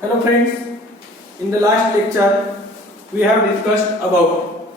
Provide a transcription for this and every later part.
Hello friends, in the last lecture we have discussed about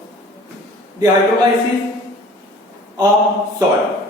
the hydrolysis of salt.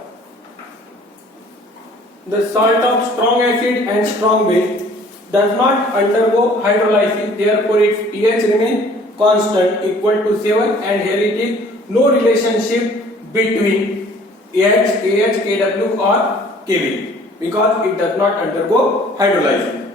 The salt of strong acid and strong base does not undergo hydrolysis, therefore its pH remains constant equal to 7, and here it is no relationship between AH, KH, KW or Kb because it does not undergo hydrolysis.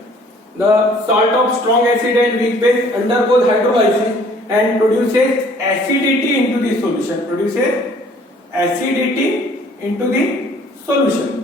The salt of strong acid and weak base undergoes hydrolysis and produces acidity into the solution.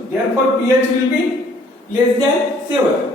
Therefore, pH will be less than 7.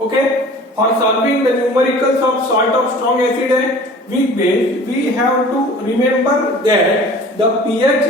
Okay. For solving the numericals of salt of strong acid and weak base, we have to remember that the pH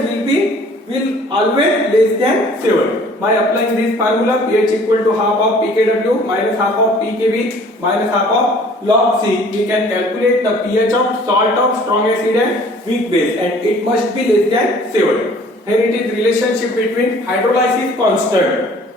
will always less than 7. By applying this formula, pH equal to half of pKw minus half of pKb minus half of log C, we can calculate the pH of salt of strong acid and weak base, and it must be less than 7. Here it is relationship between hydrolysis constant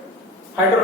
and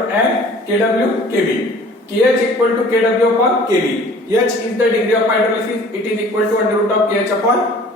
Kw Kb. KH equal to Kw upon Kb. H is the degree of hydrolysis, it is equal to under root of KH upon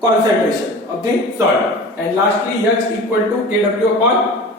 concentration of the salt. And lastly, H equal to Kw upon,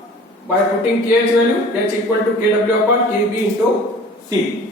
by putting KH value, H equal to Kw upon Kb into C.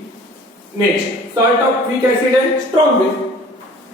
Next, salt of weak acid and strong base.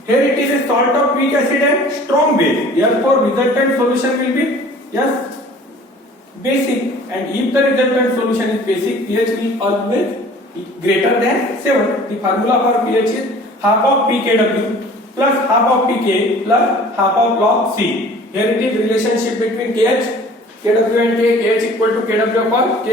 Here it is a salt of weak acid and strong base. Therefore, resultant solution will be basic. And if the resultant solution is basic, pH will always be greater than 7. The formula for pH is half of pKw plus half of pK plus half of log C. Here it is relationship between KH, Kw and K. KH equal to Kw upon K.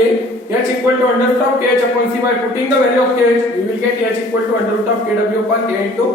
H equal to under root of KH upon C. By putting the value of KH, we will get H equal to under root of Kw upon K into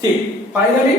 C. Finally,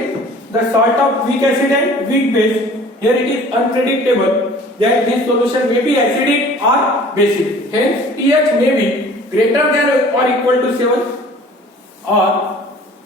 the salt of weak acid and weak base. Here it is unpredictable that this solution may be acidic or basic. Hence, pH may be greater than or equal to 7 or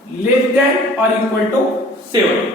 less than or equal to 7.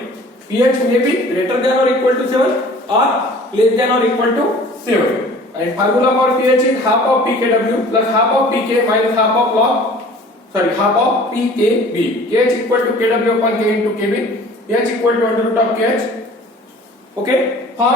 pH may be greater than or equal to 7 or less than or equal to 7. And formula for pH is half of pKw plus half of pK minus half of pKb. KH equal to Kw upon K into Kb. pH equal to under root of KH. Okay. For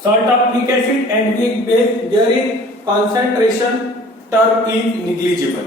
salt of weak acid and weak base, there is concentration term is negligible.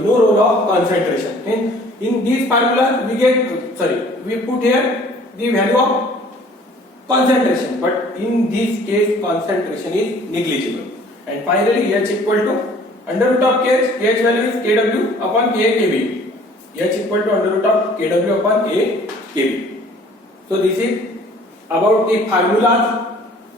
No role of concentration. In this formula, we put here the value of concentration, but in this case, concentration is negligible. And finally, H equal to under root of KH. KH value is Kw upon Kb. H equal to under root of Kw upon Kb. So this is about the formulas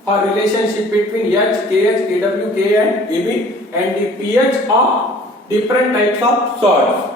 for relationship between H, KH, Kw, K and Kb and the pH of different types of salts.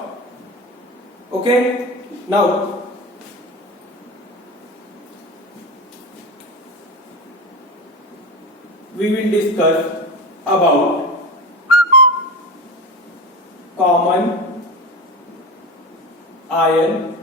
Okay. Now we will discuss about common ion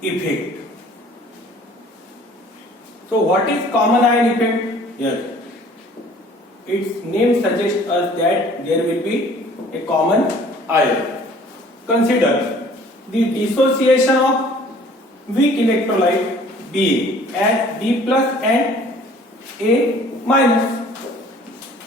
effect. So what is common ion effect? Yes, its name suggests us that there will be a common ion. Consider the dissociation of weak electrolyte Ba as B plus and A minus,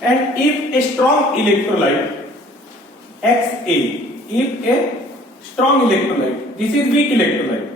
and if a strong electrolyte this is weak electrolyte.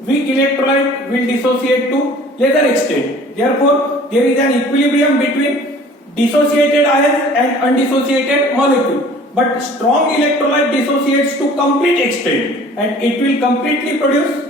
Weak electrolyte will dissociate to lesser extent. Therefore, there is an equilibrium between dissociated ions and undissociated molecule. But strong electrolyte dissociates to complete extent, and it will completely produce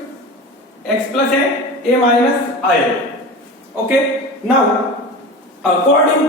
X plus and A minus ion. Okay. Now, according to